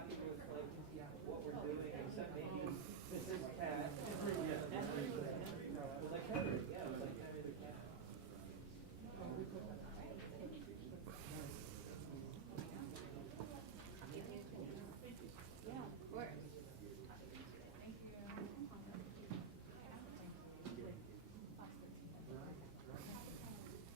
happy with like what we're doing, except maybe this is Cat. It was like Henry, yeah, it was like Henry the cat. Yeah, of course.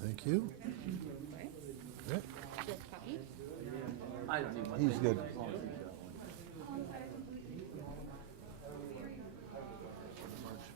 Thank you. Thank you. Yeah, This puppy? I don't need one. he's good. March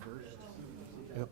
1st. Yep.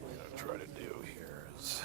What I'm trying to do here is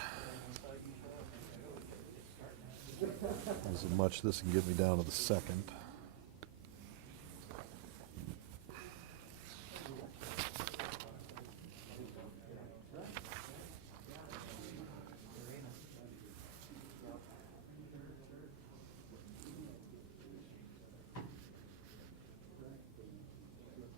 as much this can get me down to the second.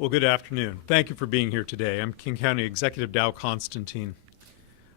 Well, good afternoon. Thank you for being here today. I'm King County Executive Dow Constantine.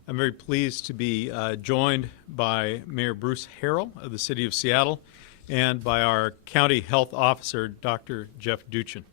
I'm very pleased to be joined by Mayor Bruce Harrell of the City of Seattle and by our County Health Officer, Dr. Jeff Duchin.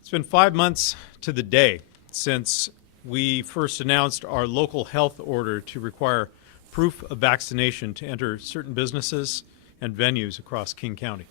It's been 5 months to the day since we first announced our local health order to require proof of vaccination to enter certain businesses and venues across King County.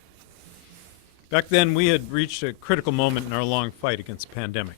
Back then, we had reached a critical moment in our long fight against the pandemic,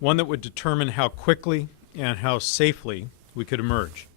one that would determine how quickly and how safely we could emerge.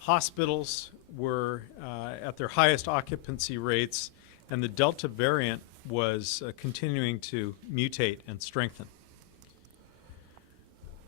Hospitals were at their highest occupancy rates, and the Delta variant was continuing to mutate and strengthen.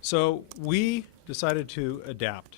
So we decided to adapt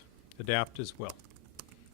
as well,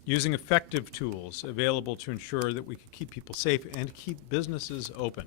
using effective tools available to ensure that we could keep people safe and keep businesses open.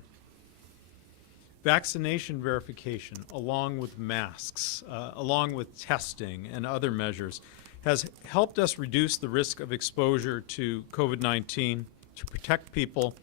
Vaccination verification, along with masks, along with testing and other measures, has helped us reduce the risk of exposure to COVID-19, to protect people,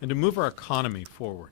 and to move our economy forward.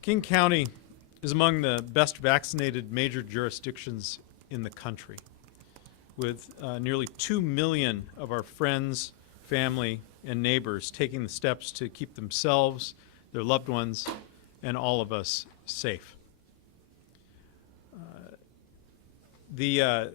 King County is among the best vaccinated major jurisdictions in the country, with nearly 2 million of our friends, family, and neighbors taking the steps to keep themselves, their loved ones, and all of us safe. The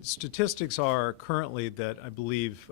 statistics are currently that I believe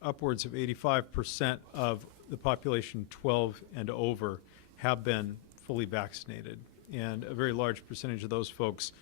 upwards of 85% of the population 12 and over have been fully vaccinated, and a very large percentage of those folks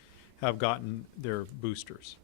have gotten their boosters.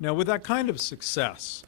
Now, with that kind of success,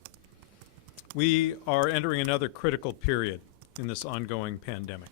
we are entering another critical period in this ongoing pandemic,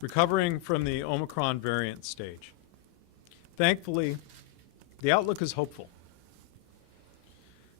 recovering from the Omicron variant stage. Thankfully, the outlook is hopeful.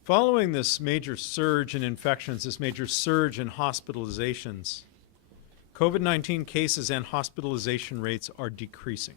Following this major surge in infections, this major surge in hospitalizations, COVID-19 cases and hospitalization rates are decreasing.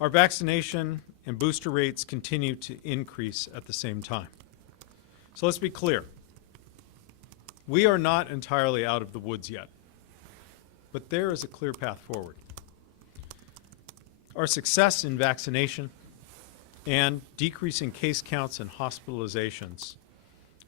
Our vaccination and booster rates continue to increase at the same time. So let's be clear. We are not entirely out of the woods yet, but there is a clear path forward. Our success in vaccination and decreasing case counts and hospitalizations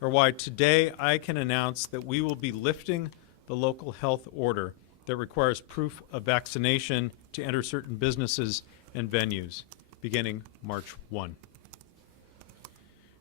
are why today I can announce that we will be lifting the local health order that requires proof of vaccination to enter certain businesses and venues beginning March 1.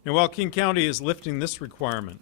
Now, while King County is lifting this requirement,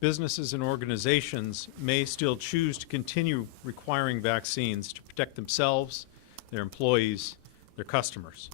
businesses and organizations may still choose to continue requiring vaccines to protect themselves, their employees, their customers.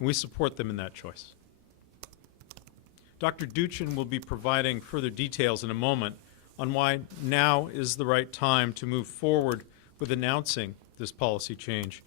And we support them in that choice. Dr. Duchin will be providing further details in a moment on why now is the right time to move forward with announcing this policy change.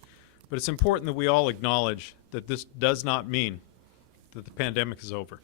But it's important that we all acknowledge that this does not mean that the pandemic is over.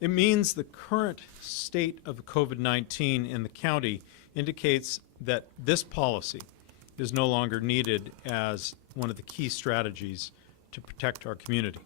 It means the current state of COVID-19 in the county indicates that this policy is no longer needed as one of the key strategies to protect our community.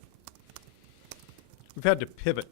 We've had to pivot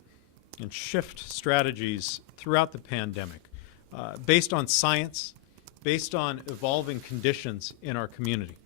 and shift strategies throughout the pandemic based on science, based on evolving conditions in our community.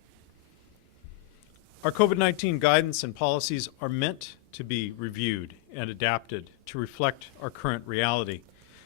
Our COVID-19 guidance and policies are meant to be reviewed and adapted to reflect our current reality.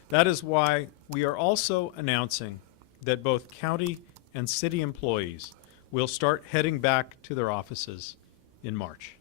That is why we are also announcing that both county and city employees will start heading back to their offices in March.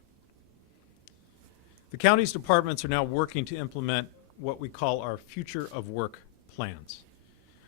The county's departments are now working to implement what we call our future of work plans,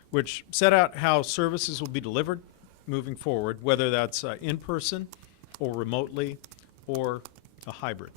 which set out how services will be delivered moving forward, whether that's in person or remotely or a hybrid.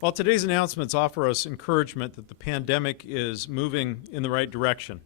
While today's announcements offer us encouragement that the pandemic is moving in the right direction,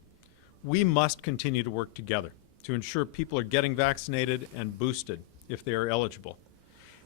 we must continue to work together to ensure people are getting vaccinated and boosted if they are eligible,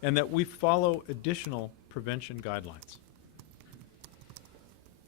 and that we follow additional prevention guidelines.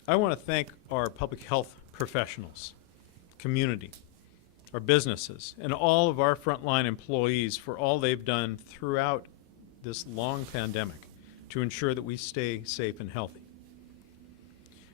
I want to thank our public health professionals, community, our businesses, and all of our frontline employees for all they've done throughout this long pandemic to ensure that we stay safe and healthy.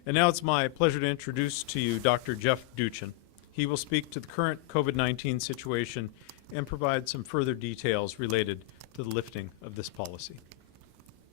And now it's my pleasure to introduce to you Dr. Jeff Duchin. He will speak to the current COVID-19 situation and provide some further details related to the lifting of this policy.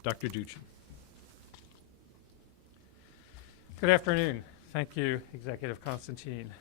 Dr. Duchin. Good afternoon. Thank you, Executive Constantine.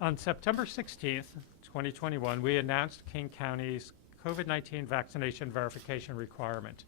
On September 16th, 2021, we announced King County's COVID-19 vaccination verification requirement.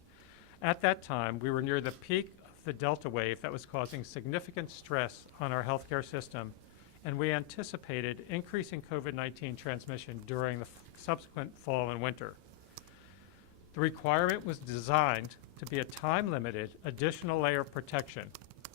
At that time, we were near the peak of the Delta wave that was causing significant stress on our healthcare system, and we anticipated increasing COVID-19 transmission during the subsequent fall and winter. The requirement was designed to be a time-limited additional layer of protection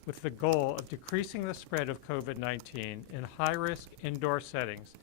with the goal of decreasing the spread of COVID-19 in high-risk indoor settings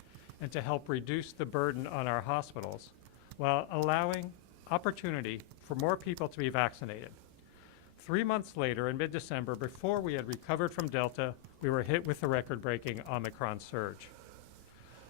and to help reduce the burden on our hospitals while allowing opportunity for more people to be vaccinated. 3 months later, in mid-December, before we had recovered from Delta, we were hit with the record-breaking Omicron surge.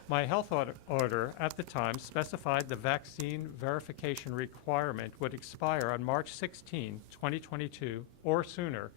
My health order at the time specified the vaccine verification requirement would expire on March 16, 2022, or sooner,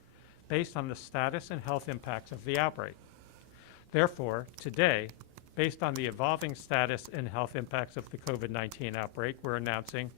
based on the status and health impacts of the outbreak. Therefore, today, based on the evolving status and health impacts of the COVID-19 outbreak, we're announcing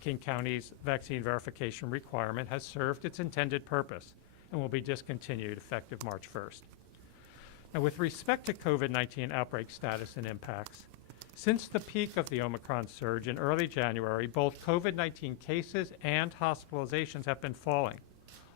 King County's vaccine verification requirement has served its intended purpose and will be discontinued effective March 1st. Now, with respect to COVID-19 outbreak status and impacts, since the peak of the Omicron surge in early January, both COVID-19 cases and hospitalizations have been falling,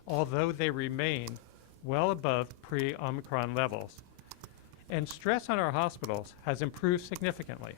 although they remain well above pre-Omicron levels. And stress on our hospitals has improved significantly.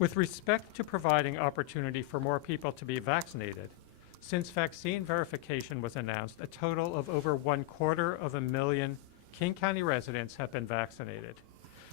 With respect to providing opportunity for more people to be vaccinated, since vaccine verification was announced, a total of over 250,000 King County residents have been vaccinated,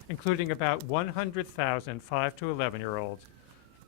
including about 100,000 5 to 11-year-olds,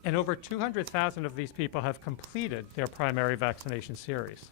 and over 200,000 of these people have completed their primary vaccination series.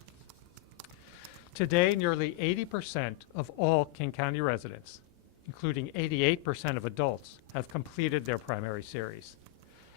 Today, nearly 80% of all King County residents, including 88% of adults, have completed their primary series,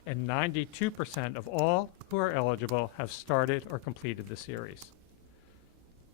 and 92% of all who are eligible have started or completed the series.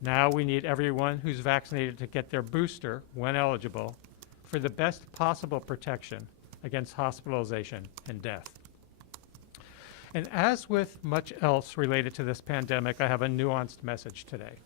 Now we need everyone who's vaccinated to get their booster when eligible for the best possible protection against hospitalization and death. And as with much else related to this pandemic, I have a nuanced message today.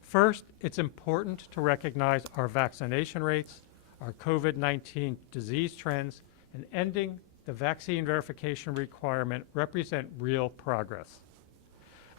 First, it's important to recognize our vaccination rates, our COVID-19 disease trends, and ending the vaccine verification requirement represent real progress.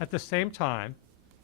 At the same time,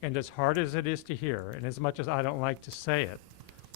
and as hard as it is to hear, and as much as I don't like to say it,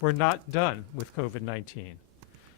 we're not done with COVID-19.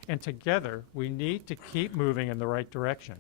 And together, we need to keep moving in the right direction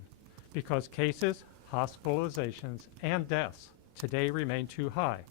because cases, hospitalizations, and deaths today remain too high.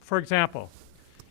For example,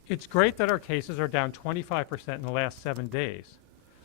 it's great that our cases are down 25% in the last 7 days,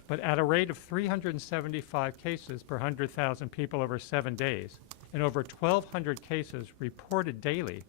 but at a rate of 375 cases per 100,000 people over 7 days, and over 1,200 cases reported daily,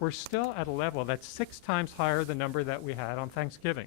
we're still at a level that's 6 times higher than the number that we had on Thanksgiving.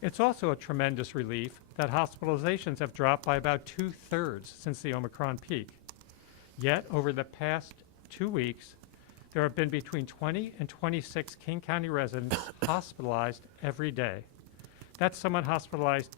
It's also a tremendous relief that hospitalizations have dropped by about 2/3 since the Omicron peak. Yet, over the past 2 weeks, there have been between 20 and 26 King County residents hospitalized every day. That's someone hospitalized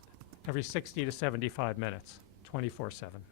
every 60 to 75 minutes, 24/7.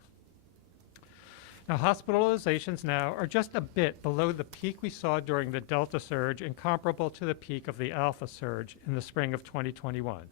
Now, hospitalizations now are just a bit below the peak we saw during the Delta surge and comparable to the peak of the Alpha surge in the spring of 2021.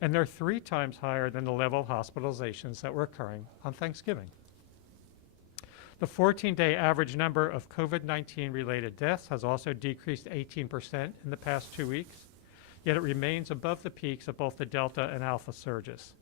And they're 3 times higher than the level of hospitalizations that were occurring on Thanksgiving. The 14-day average number of COVID-19 related deaths has also decreased 18% in the past 2 weeks, yet it remains above the peaks of both the Delta and Alpha surges.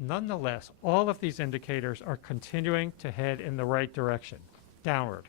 Nonetheless, all of these indicators are continuing to head in the right direction, downward.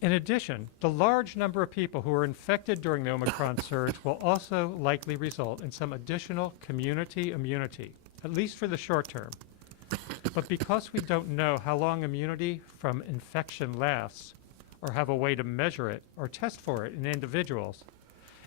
In addition, the large number of people who were infected during the Omicron surge will also likely result in some additional community immunity, at least for the short term. But because we don't know how long immunity from infection lasts, or have a way to measure it or test for it in individuals,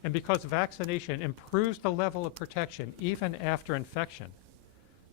and because vaccination improves the level of protection even after infection,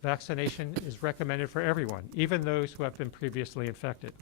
vaccination is recommended for everyone, even those who have been previously infected.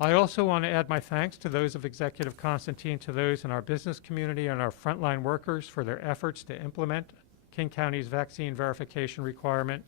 I also want to add my thanks to those of Executive Constantine, to those in our business community and our frontline workers for their efforts to implement King County's vaccine verification requirement,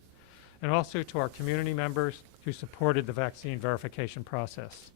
and also to our community members who supported the vaccine verification process.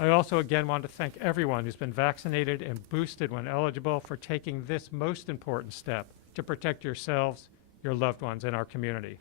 I also again want to thank everyone who's been vaccinated and boosted when eligible for taking this most important step to protect yourselves, your loved ones, and our community.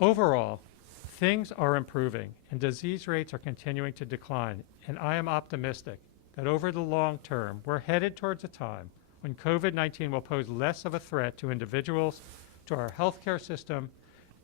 Overall, things are improving and disease rates are continuing to decline, and I am optimistic that over the long term, we're headed towards a time when COVID-19 will pose less of a threat to individuals, to our healthcare system,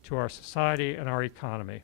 to our society, and our economy.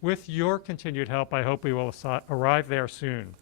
With your continued help, I hope we will arrive there soon.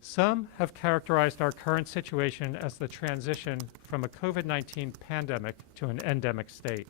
Some have characterized our current situation as the transition from a COVID-19 pandemic to an endemic state.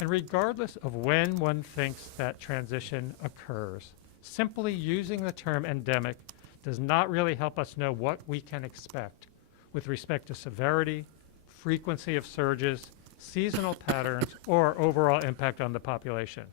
And regardless of when one thinks that transition occurs, simply using the term endemic does not really help us know what we can expect with respect to severity, frequency of surges, seasonal patterns, or overall impact on the population.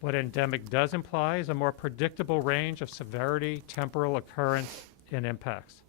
What endemic does imply is a more predictable range of severity, temporal occurrence, and impacts.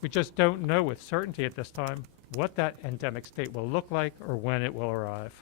We just don't know with certainty at this time what that endemic state will look like or when it will arrive.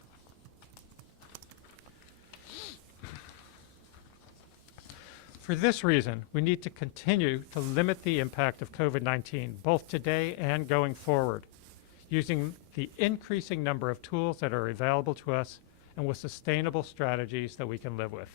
For this reason, we need to continue to limit the impact of COVID-19, both today and going forward, using the increasing number of tools that are available to us and with sustainable strategies that we can live with.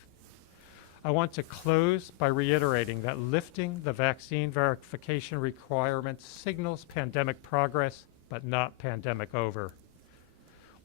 I want to close by reiterating that lifting the vaccine verification requirements signals pandemic progress, but not pandemic over.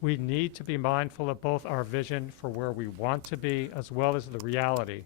We need to be mindful of both our vision for where we want to be as well as the reality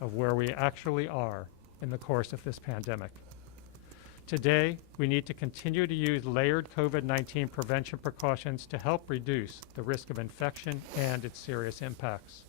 of where we actually are in the course of this pandemic. Today, we need to continue to use layered COVID-19 prevention precautions to help reduce the risk of infection and its serious impacts.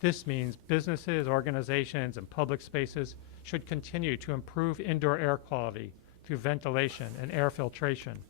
This means businesses, organizations, and public spaces should continue to improve indoor air quality through ventilation and air filtration,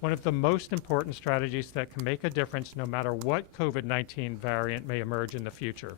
one of the most important strategies that can make a difference no matter what COVID-19 variant may emerge in the future.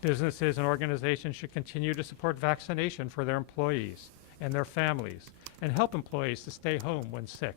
Businesses and organizations should continue to support vaccination for their employees and their families and help employees to stay home when sick.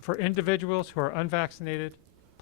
For individuals who are unvaccinated,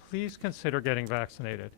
please consider getting vaccinated.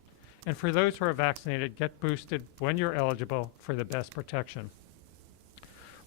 And for those who are vaccinated, get boosted when you're eligible for the best protection.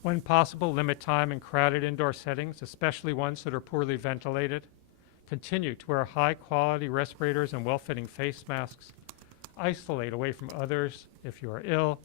When possible, limit time in crowded indoor settings, especially ones that are poorly ventilated. Continue to wear high-quality respirators and well-fitting face masks. Isolate away from others if you are ill,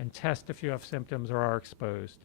and test if you have symptoms or are exposed.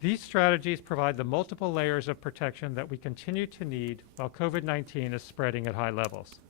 These strategies provide the multiple layers of protection that we continue to need while COVID-19 is spreading at high levels.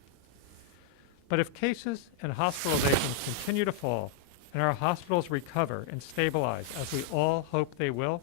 But if cases and hospitalizations continue to fall and our hospitals recover and stabilize, as we all hope they will,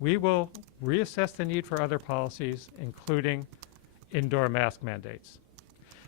we will reassess the need for other policies, including indoor mask mandates.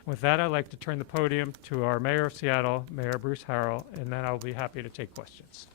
With that, I'd like to turn the podium to our Mayor of Seattle, Mayor Bruce Harrell, and then I'll be happy to take questions.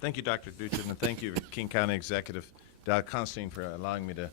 Thank you, Dr. Duchin, and thank you, King County Executive Dow Constantine, for allowing me to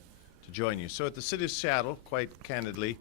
join you. So at the City of Seattle, quite candidly,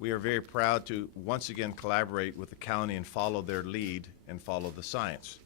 we are very proud to once again collaborate with the county and follow their lead and follow the science.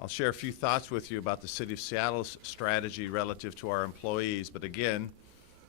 I'll share a few thoughts with you about the City of Seattle's strategy relative to our employees, but again,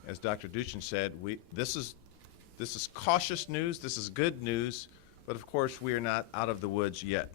as Dr. Duchin said, this is cautious news, this is good news, but of course we are not out of the woods yet.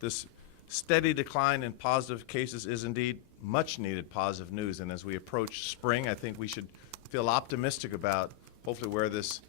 This steady decline in positive cases is indeed much needed positive news, and as we approach spring, I think we should feel optimistic about hopefully where this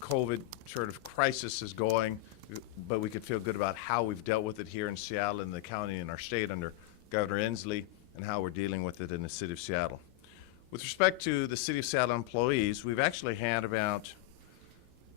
COVID sort of crisis is going, but we could feel good about how we've dealt with it here in Seattle, in the county, and our state under Governor Inslee, and how we're dealing with it in the City of Seattle. With respect to the City of Seattle employees, we've actually had about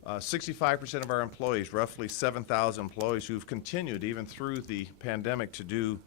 65% of our employees, roughly 7,000 employees, who've continued even through the pandemic to do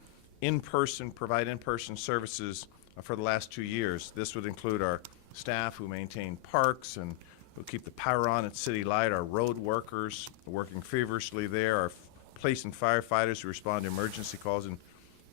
provide in-person services for the last 2 years. This would include our staff who maintain parks and who keep the power on at City Light, our road workers working feverishly there, our police and firefighters who respond to emergency calls, and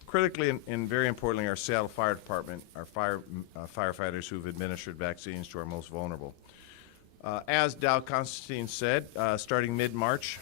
critically and very importantly, our Seattle Fire Department, our firefighters who've administered vaccines to our most vulnerable. As Dow Constantine said, starting mid-March,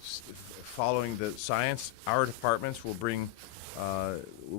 following the science, our departments will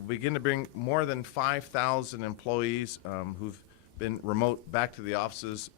begin to bring more than 5,000 employees who've been remote back to the offices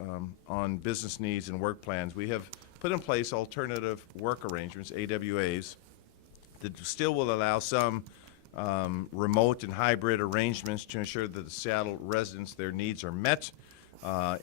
on business needs and work plans. We have put in place alternative work arrangements, AWAs, that still will allow some remote and hybrid arrangements to ensure that the Seattle residents, their needs are met.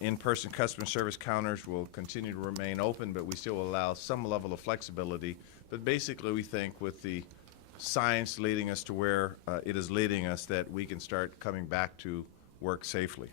In-person customer service counters will continue to remain open, but we still will allow some level of flexibility. But basically, we think with the science leading us to where it is leading us, that we can start coming back to work safely.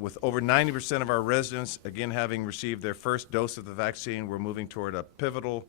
With over 90% of our residents, again, having received their first dose of the vaccine, we're moving toward a pivotal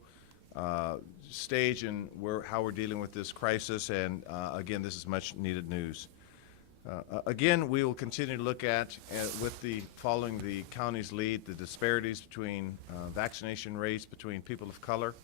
stage in how we're dealing with this crisis, and again, this is much needed news. Again, we will continue to look at, following the county's lead, the disparities between vaccination rates between people of color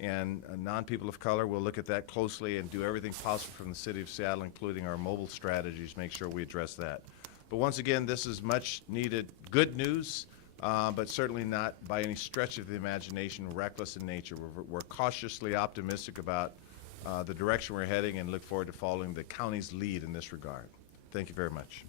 and non-people of color. We'll look at that closely and do everything possible from the City of Seattle, including our mobile strategies, make sure we address that. But once again, this is much needed good news, but certainly not by any stretch of the imagination reckless in nature. We're cautiously optimistic about the direction we're heading and look forward to following the county's lead in this regard. Thank you very much.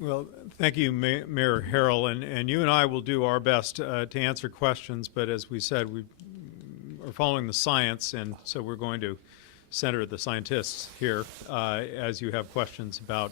Well, thank you, Mayor Harrell, and you and I will do our best to answer questions, but as we said, we are following the science, and so we're going to center the scientists here as you have questions about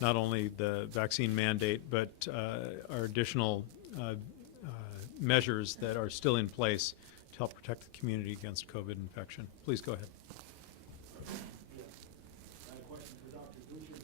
not only the vaccine mandate, but our additional measures that are still in place to help protect the community against COVID infection. Please go ahead. I have a question for Dr. Duchin.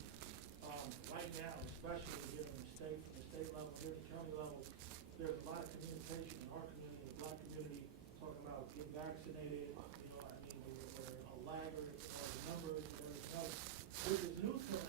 Right now, especially given the state level, here at the county level, there's a lot of communication in our community, the Black community, talking about getting vaccinated. You know, I mean, we're a laggard or the numbers and everything else. There's this news coming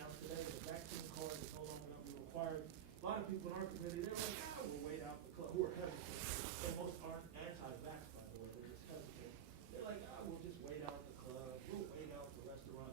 lot of people in our community, they're like, we'll wait out the club, who are hesitant. And most aren't anti-vax, by the way, they're just hesitant. They're like, we'll just wait out the club, we'll wait out the restaurant.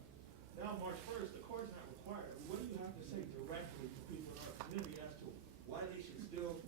Now, March 1st, the card's not required. What do you have to say directly to people in our community as to why they should still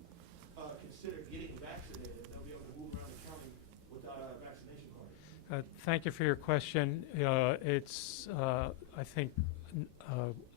consider getting vaccinated? They'll be able to move around the county without a vaccination card. Thank you for your question. It's, I think,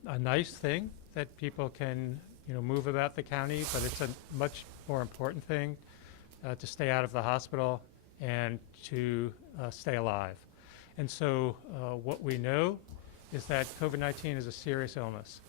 a nice thing that people can, move about the county, but it's a much more important thing to stay out of the hospital and to stay alive. And so what we know is that COVID-19 is a serious illness.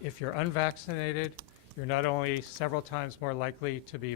If you're unvaccinated, you're not only several times more likely to be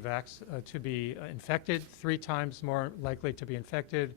infected, 3 times more likely to be infected,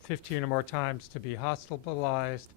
15 or more times to be hospitalized,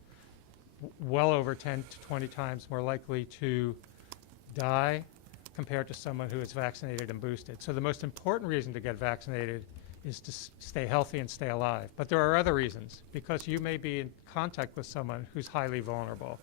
well over 10 to 20 times more likely to die compared to someone who is vaccinated and boosted. So the most important reason to get vaccinated is to stay healthy and stay alive. But there are other reasons, because you may be in contact with someone who's highly vulnerable.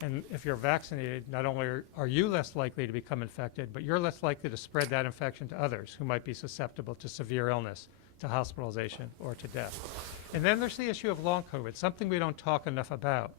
And if you're vaccinated, not only are you less likely to become infected, but you're less likely to spread that infection to others who might be susceptible to severe illness, to hospitalization, or to death. And then there's the issue of long COVID, something we don't talk enough about.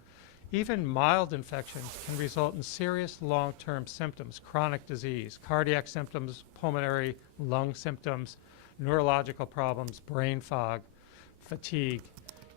Even mild infections can result in serious long-term symptoms, chronic disease, cardiac symptoms, pulmonary lung symptoms, neurological problems, brain fog, fatigue.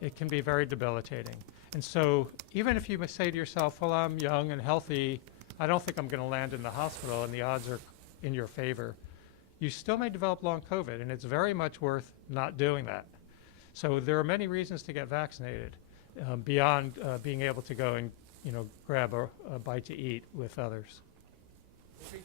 It can be very debilitating. And so even if you say to yourself, well, I'm young and healthy, I don't think I'm going to land in the hospital, and the odds are in your favor, you still may develop long COVID, and it's very much worth not doing that. So there are many reasons to get vaccinated beyond being able to go and grab a bite to eat with others. We'll take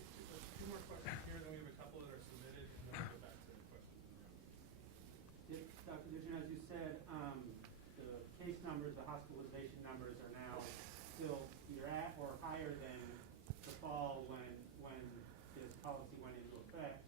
two more questions here, then we have a couple that are submitted, and then we'll go back to the questions in the room. Dr. Dichin, as you said, the case numbers, the hospitalization numbers are now still either at or higher than the fall when this policy went into effect.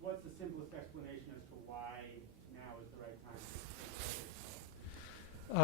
What's the simplest explanation as to why now is the right time to take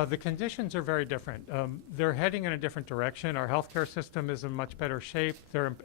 COVID? The conditions are very different. They're heading in a different direction. Our healthcare system is in much better shape.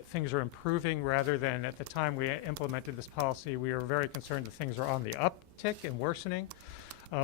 Things are improving rather than at the time we implemented this policy. We were very concerned that things are on the uptick and worsening.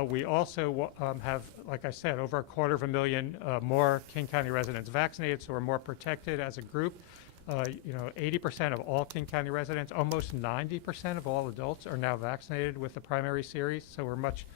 We also have, like I said, over 250,000 more King County residents vaccinated, so we're more protected as a group. 80% of all King County residents, almost 90% of all adults are now vaccinated with the primary series, so we're much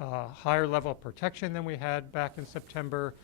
higher level of protection than we had back in September.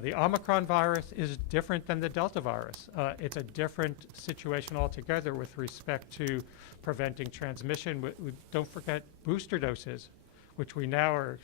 The Omicron virus is different than the Delta virus. It's a different situation altogether with respect to preventing transmission. Don't forget booster doses, which we now are,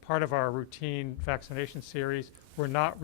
part of our routine vaccination series, were not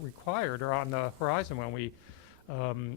required or on the horizon when we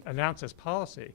announced this policy.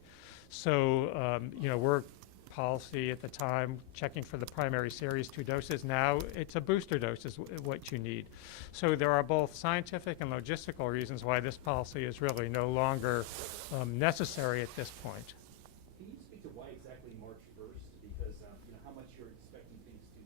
So, we're policy at the time checking for the primary series 2 doses. Now it's a booster dose is what you need. So there are both scientific and logistical reasons why this policy is really no longer necessary at this point. Can you speak to why exactly March 1st? Because how much you're expecting things to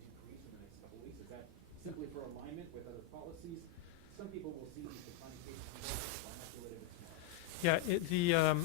decrease in the next couple of weeks? Is that simply for alignment with other policies? Some people will see these declining cases. Why not do it if it's March? Yeah,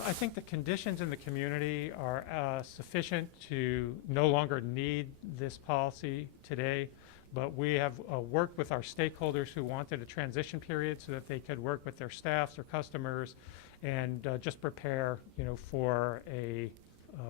I think the conditions in the community are sufficient to no longer need this policy today, but we have worked with our stakeholders who wanted a transition period so that they could work with their staffs or customers and just prepare, for a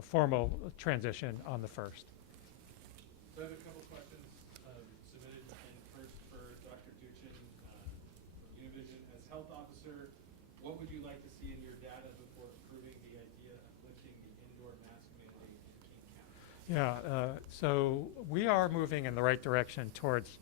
formal transition on the 1st. So I have a couple questions submitted, and first for Dr. Duchin, Univision, as health officer, what would you like to see in your data before approving the idea of lifting the indoor mask mandate in King County? Yeah, so we are moving in the right direction towards,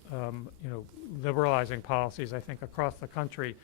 liberalizing policies, I think, across the country,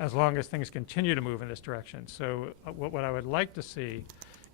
as long as things continue to move in this direction. So what I would like to see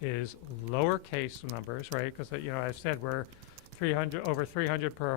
is lower case numbers, right? Because, I've said we're over 300 per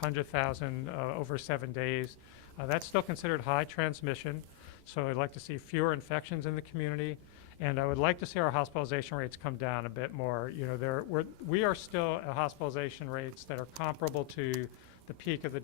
100,000 over 7 days. That's still considered high transmission. So I'd like to see fewer infections in the community, and I would like to see our hospitalization rates come down a bit more. We are still at hospitalization rates that are comparable to the peak of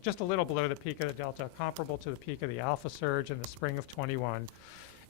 just a little below the peak of the Delta, comparable to the peak of the Alpha surge in the spring of 21.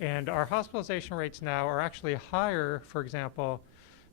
And our hospitalization rates now are actually higher, for example,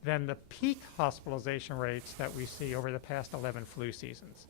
than the peak hospitalization rates that we see over the past 11 flu seasons.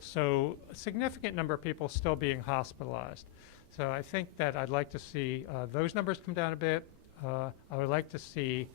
So a significant number of people still being hospitalized. So I think that I'd like to see those numbers come down a bit. I would like to see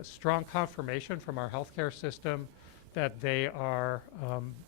strong confirmation from our healthcare system that they are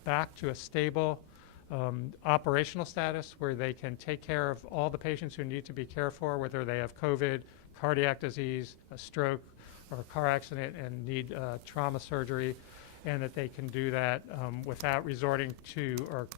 back to a stable operational status where they can take care of all the patients who need to be cared for, whether they have COVID, cardiac disease, a stroke, or a car accident and need trauma surgery, and that they can do that without resorting to or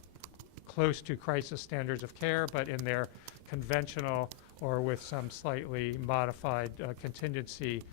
close to crisis standards of care, but in their conventional or with some slightly modified contingency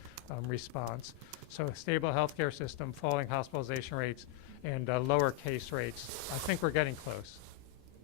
response. So a stable healthcare system, falling hospitalization rates, and lower case rates. I think we're getting close.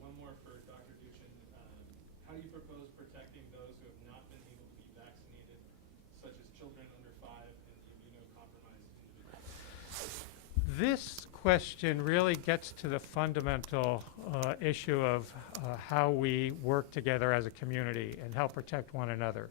One more for Dr. Duchin. How do you propose protecting those who have not been able to be vaccinated, such as children under 5 and the immunocompromised individuals? This question really gets to the fundamental issue of how we work together as a community and help protect one another.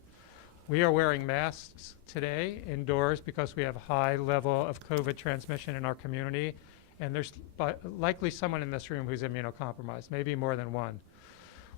We are wearing masks today indoors because we have a high level of COVID transmission in our community, and there's likely someone in this room who's immunocompromised, maybe more than one.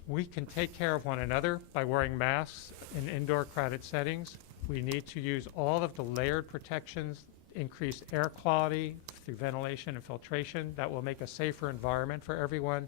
We can take care of one another by wearing masks in indoor crowded settings. We need to use all of the layered protections, increase air quality through ventilation and filtration that will make a safer environment for everyone,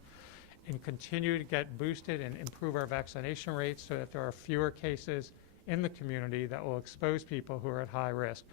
and continue to get boosted and improve our vaccination rates so that there are fewer cases in the community that will expose people who are at high risk.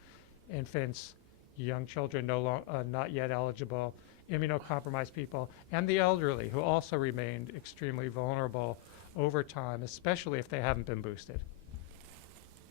Infants, young children not yet eligible, immunocompromised people, and the elderly who also remained extremely vulnerable over time, especially if they haven't been boosted.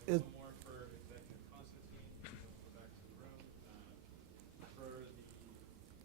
One more for Executive Constantine, and then we'll go back to the room. For the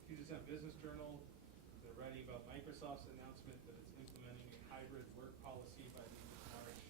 Puget Sound Business Journal, they're writing about Microsoft's announcement that it's implementing a hybrid work policy by the end of March.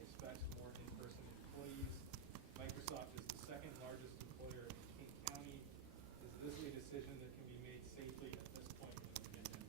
It expects more in-person employees. Microsoft is the second largest employer in King County. Is this a decision that can be made safely at this point in the pandemic?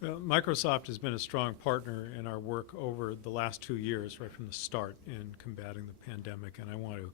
Well, Microsoft has been a strong partner in our work over the last 2 years, right from the start, in combating the pandemic, and I want to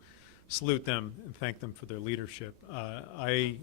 salute them and thank them for their leadership. I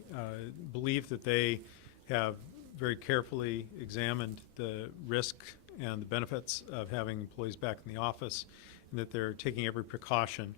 believe that they have very carefully examined the risk and the benefits of having employees back in the office, and that they're taking every precaution,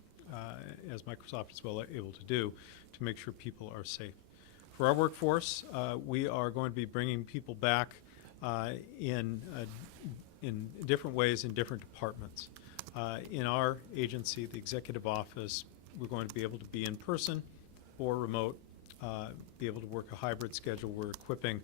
as Microsoft is well able to do, to make sure people are safe. For our workforce, we are going to be bringing people back in different ways in different departments. In our agency, the executive office, we're going to be able to be in person or remote, be able to work a hybrid schedule. We're equipping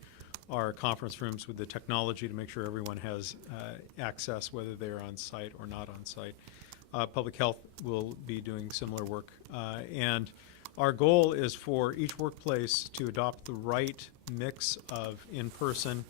our conference rooms with the technology to make sure everyone has access, whether they're on site or not on site. Public health will be doing similar work. And our goal is for each workplace to adopt the right mix of in-person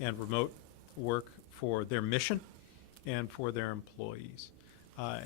and remote work for their mission and for their employees.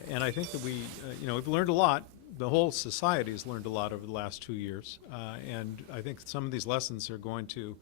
And I think that we've learned a lot. The whole society has learned a lot over the last 2 years. And I think some of these lessons are going to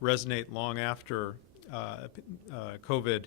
resonate long after COVID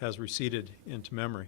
has receded into memory.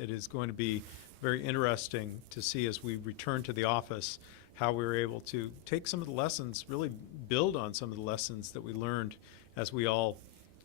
It is going to be very interesting to see as we return to the office how we were able to take some of the lessons, really build on some of the lessons that we learned as we all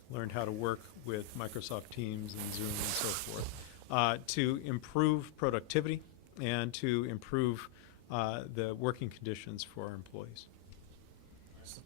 learned how to work with Microsoft Teams and Zoom and so forth, to improve productivity and to improve the working conditions for our employees.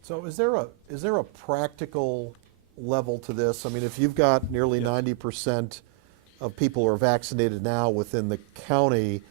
So is there a practical level to this? I mean, if you've got nearly 90% of people who are vaccinated now within the county,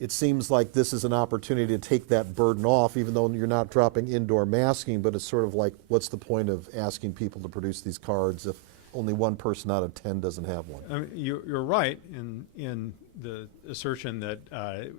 it seems like this is an opportunity to take that burden off, even though you're not dropping indoor masking, but it's sort of like, what's the point of asking people to produce these cards if only one person out of 10 doesn't have one? I mean, you're right in the assertion that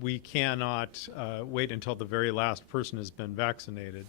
we cannot wait until the very last person has been vaccinated,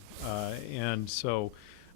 and so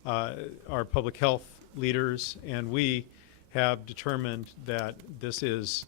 our public health leaders and we have determined that this is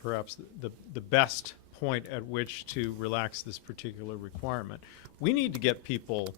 perhaps the best point at which to relax this particular requirement. We need to get people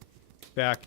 back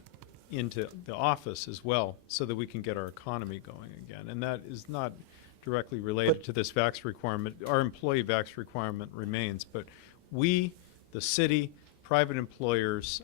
into the office as well so that we can get our economy going again. And that is not directly related But- to this vax requirement. Our employee vax requirement remains, but we, the city, private employers,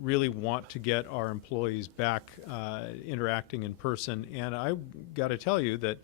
really want to get our employees back interacting in person. And I got to tell you that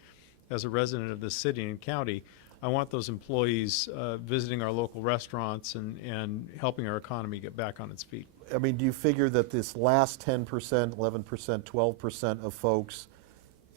as a resident of this city and county, I want those employees visiting our local restaurants and helping our economy get back on its feet. I mean, do you figure that this last 10%, 11%, 12% of folks,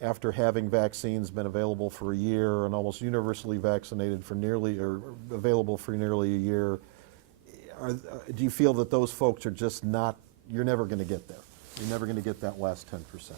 after having vaccines been available for a year and almost universally vaccinated for nearly, or available for nearly a year, do you feel that those folks are just not, you're never going to get there? You're never going to get that last 10%?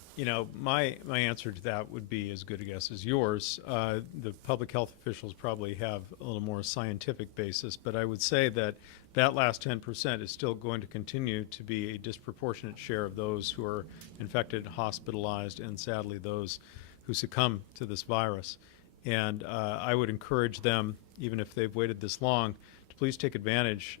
You know, my answer to that would be as good a guess as yours. The public health officials probably have a little more scientific basis, but I would say that that last 10% is still going to continue to be a disproportionate share of those who are infected, hospitalized, and sadly those who succumb to this virus. And I would encourage them, even if they've waited this long, to please take advantage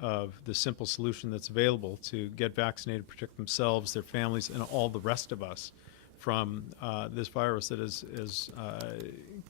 of the simple solution that's available to get vaccinated, protect themselves, their families, and all the rest of us from this virus that is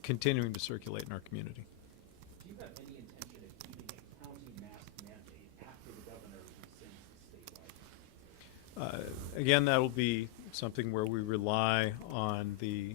continuing to circulate in our community. Do you have any intention of keeping a county mask mandate after the governor rescinds statewide? Again, that'll be something where we rely on the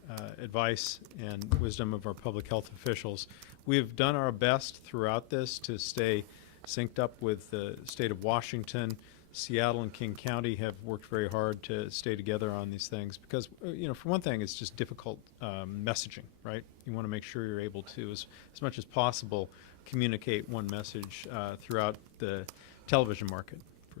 advice and wisdom of our public health officials. We've done our best throughout this to stay synced up with the state of Washington. Seattle and King County have worked very hard to stay together on these things because, you know, for one thing, it's just difficult messaging, right? You want to make sure you're able to, as much as possible, communicate one message throughout the television market, for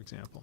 example.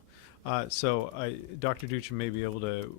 So Dr. Duchin may be able to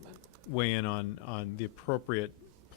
weigh in on the appropriate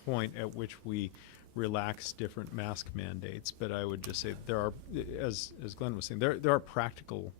point at which we relax different mask mandates, but I would just say there are, as Glenn was saying, there are practical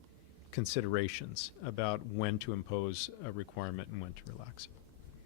considerations about when to impose a requirement and when to relax it.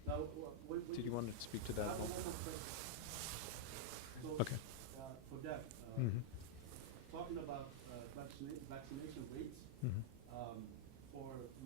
Now, Did you want to speak to I that? have one more question. So, Okay. For that, Mhm. talking about vaccination rates, Mhm.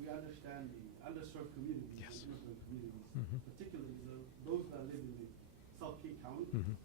we understand the underserved communities Yes. and urban communities, Mhm. particularly those that live in the South King County. Mhm.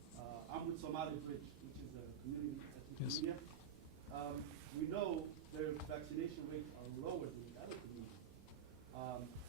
I'm with Somali Bridge, which is a community that's Yes. in India. We know their vaccination rates are lower than the other communities.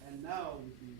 And now with the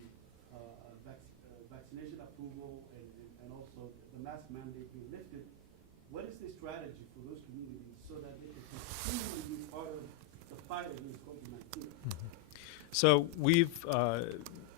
vaccination approval and also the mask mandate being lifted, what is the strategy for those communities so that they can continue to be part of the fight against COVID-19? So we've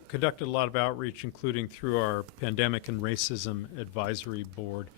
conducted a lot of outreach, including through our Pandemic and Racism Advisory Board.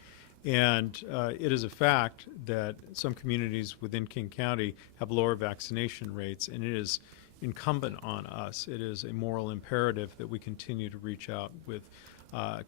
And it is a fact that some communities within King County have lower vaccination rates, and it is incumbent on us. It is a moral imperative that we continue to reach out with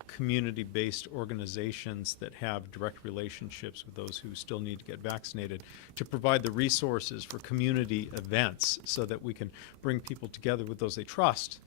community-based organizations that have direct relationships with those who still need to get vaccinated, to provide the resources for community events so that we can bring people together with those they trust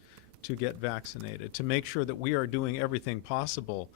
to get vaccinated, to make sure that we are doing everything possible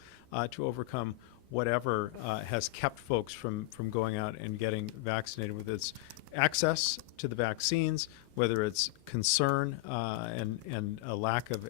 to overcome whatever has kept folks from going out and getting vaccinated, whether it's access to the vaccines, whether it's concern and a lack of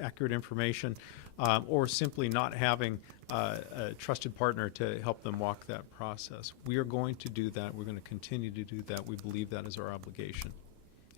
accurate information, or simply not having a trusted partner to help them walk that process. We are going to do that. We're going to continue to do that. We believe that is our obligation.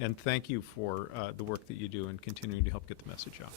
And thank you for the work that you do in continuing to help get the message out.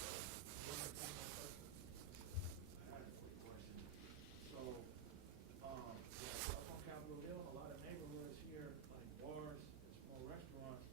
Up on Capitol Hill, a lot of neighborhoods here, like bars and small restaurants,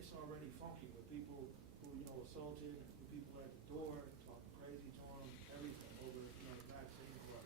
it's already funky with people who, assaulted, with people at the door, talking crazy to them, everything over, the vaccine part.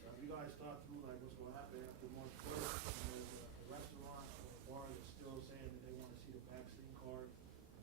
So have you guys thought through, like, what's gonna happen after March 1st, and there's a restaurant or a bar that's still saying that they wanna see the vaccine card?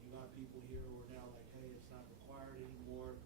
You got people here who are now like, hey, it's not required anymore,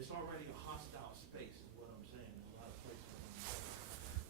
it's already a hostile space, is what I'm saying, in a lot of places.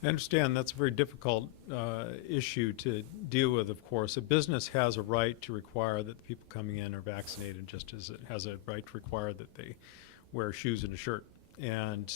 I understand that's a very difficult issue to deal with, of course. A business has a right to require that the people coming in are vaccinated, just as it has a right to require that they wear shoes and a shirt. And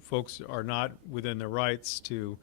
folks are not within their rights to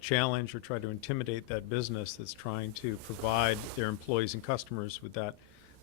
challenge or try to intimidate that business that's trying to provide their employees and customers with that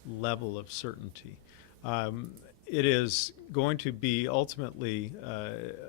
level of certainty. it is going to be ultimately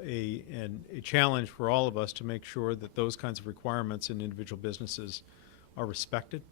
a challenge for all of us to make sure that those kinds of requirements in individual businesses are respected.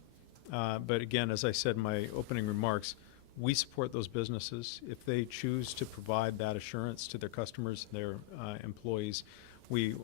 But again, as I said in my opening remarks, we support those businesses. If they choose to provide that assurance to their customers, their employees, we,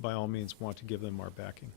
by all means, want to give them our backing.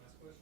Last question.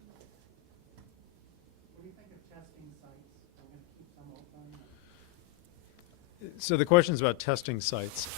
What do you think of testing sites? Are we going to keep some open? So the question's about testing sites.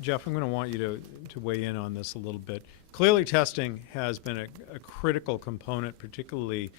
Jeff, I'm going to want you to weigh in on this a little bit. Clearly, testing has been a critical component, particularly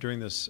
during this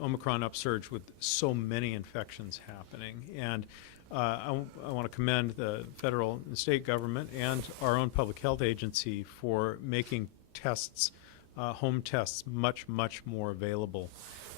Omicron upsurge with so many infections happening. And I want to commend the federal and state government and our own public health agency for making tests, home tests, much, much more available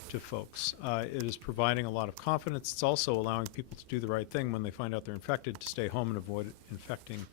to folks. It is providing a lot of confidence. It's also allowing people to do the right thing when they find out they're infected, to stay home and avoid infecting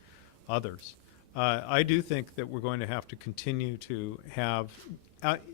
others. I do think that we're going to have to continue to have,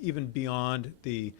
even beyond the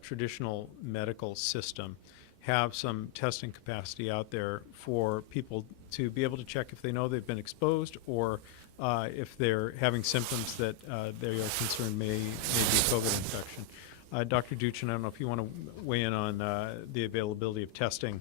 traditional medical system, have some testing capacity out there for people to be able to check if they know they've been exposed, or if they're having symptoms that they are concerned may be COVID infection. Dr. Duchin, I don't know if you want to weigh in on the availability of testing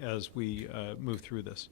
as we move through this.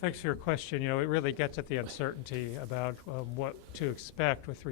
Thanks for your question. You know, it really gets at the uncertainty about what to expect with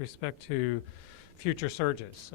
respect to future surges.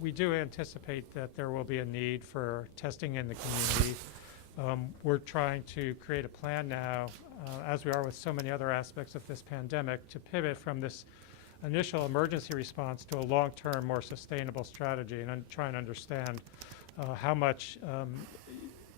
We do anticipate that there will be a need for testing in the community. We're trying to create a plan now, as we are with so many other aspects of this pandemic, to pivot from this initial emergency response to a long-term, more sustainable strategy, and try and understand how much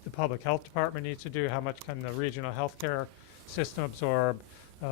the public health department needs to do, how much can the regional healthcare system absorb.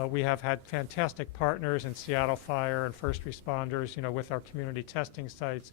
We have had fantastic partners in Seattle Fire and first responders, you know, with our community testing sites.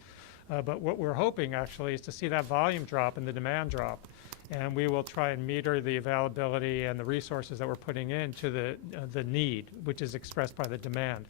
But what we're hoping actually is to see that volume drop and the demand drop. And we will try and meter the availability and the resources that we're putting into the need, which is expressed by the demand.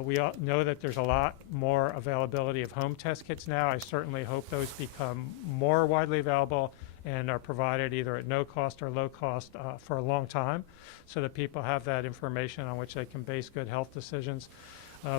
We all know that there's a lot more availability of home test kits now. I certainly hope those become more widely available and are provided either at no cost or low cost for a long time, so that people have that information on which they can base good health decisions.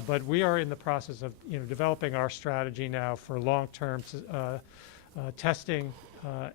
But we are in the process of, you know, developing our strategy now for long-term testing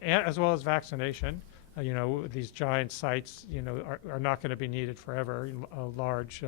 as well as vaccination. You know, these giant sites, you know, are not going to be needed forever, large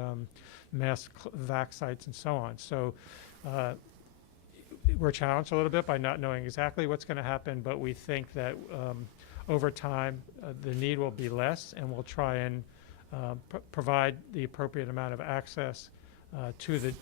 mass vac sites and so on. So we're challenged a little bit by not knowing exactly what's going to happen, but we think that over time the need will be less, and we'll try and provide the appropriate amount of access to the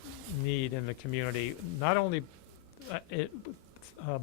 need in the community, not only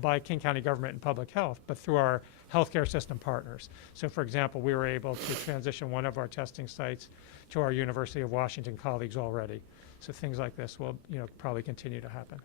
by King County government and public health, but through our healthcare system partners. So, for example, we were able to transition one of our testing sites to our University of Washington colleagues already. So things like this will, you know, probably continue to happen.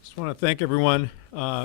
Just want to thank everyone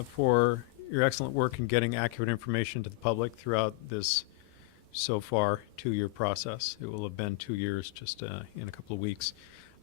for your excellent work in getting accurate information to the public throughout this so far 2-year process. It will have been 2 years just in a couple of weeks.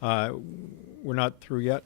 We're not through yet,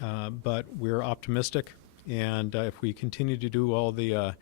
but we're optimistic, and if we continue to do all the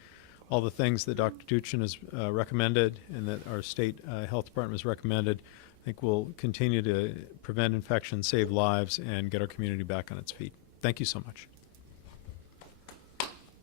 things that Dr. Duchin has recommended and that our state health department has recommended, I think we'll continue to prevent infection, save lives, and get our community back on its feet. Thank you so much.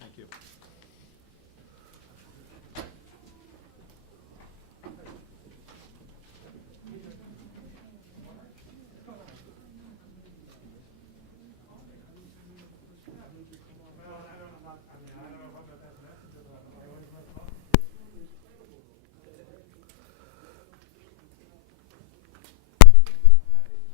Thank you.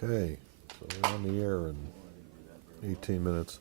Okay, so we're on the air in 18 minutes.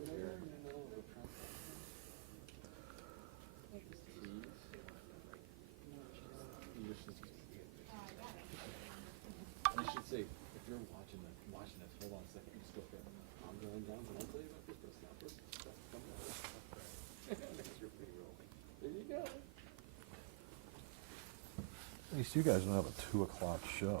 least you guys don't have a 2 o'clock show.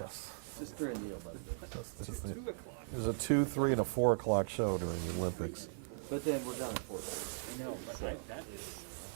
Yes. Just during the Olympics. That's just it. There's a 2, 3, and a 4 o'clock show during the Olympics. But then we're done at 4:30. I know, but that is,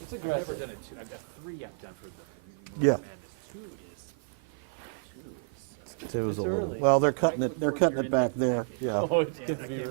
It's I've never aggressive. done it two, I've got 3 I've done for the. Yeah. Man, this 2 is. 2 is It's a little, early. well, they're cutting it back there, yeah. Oh, it's I gonna be can't really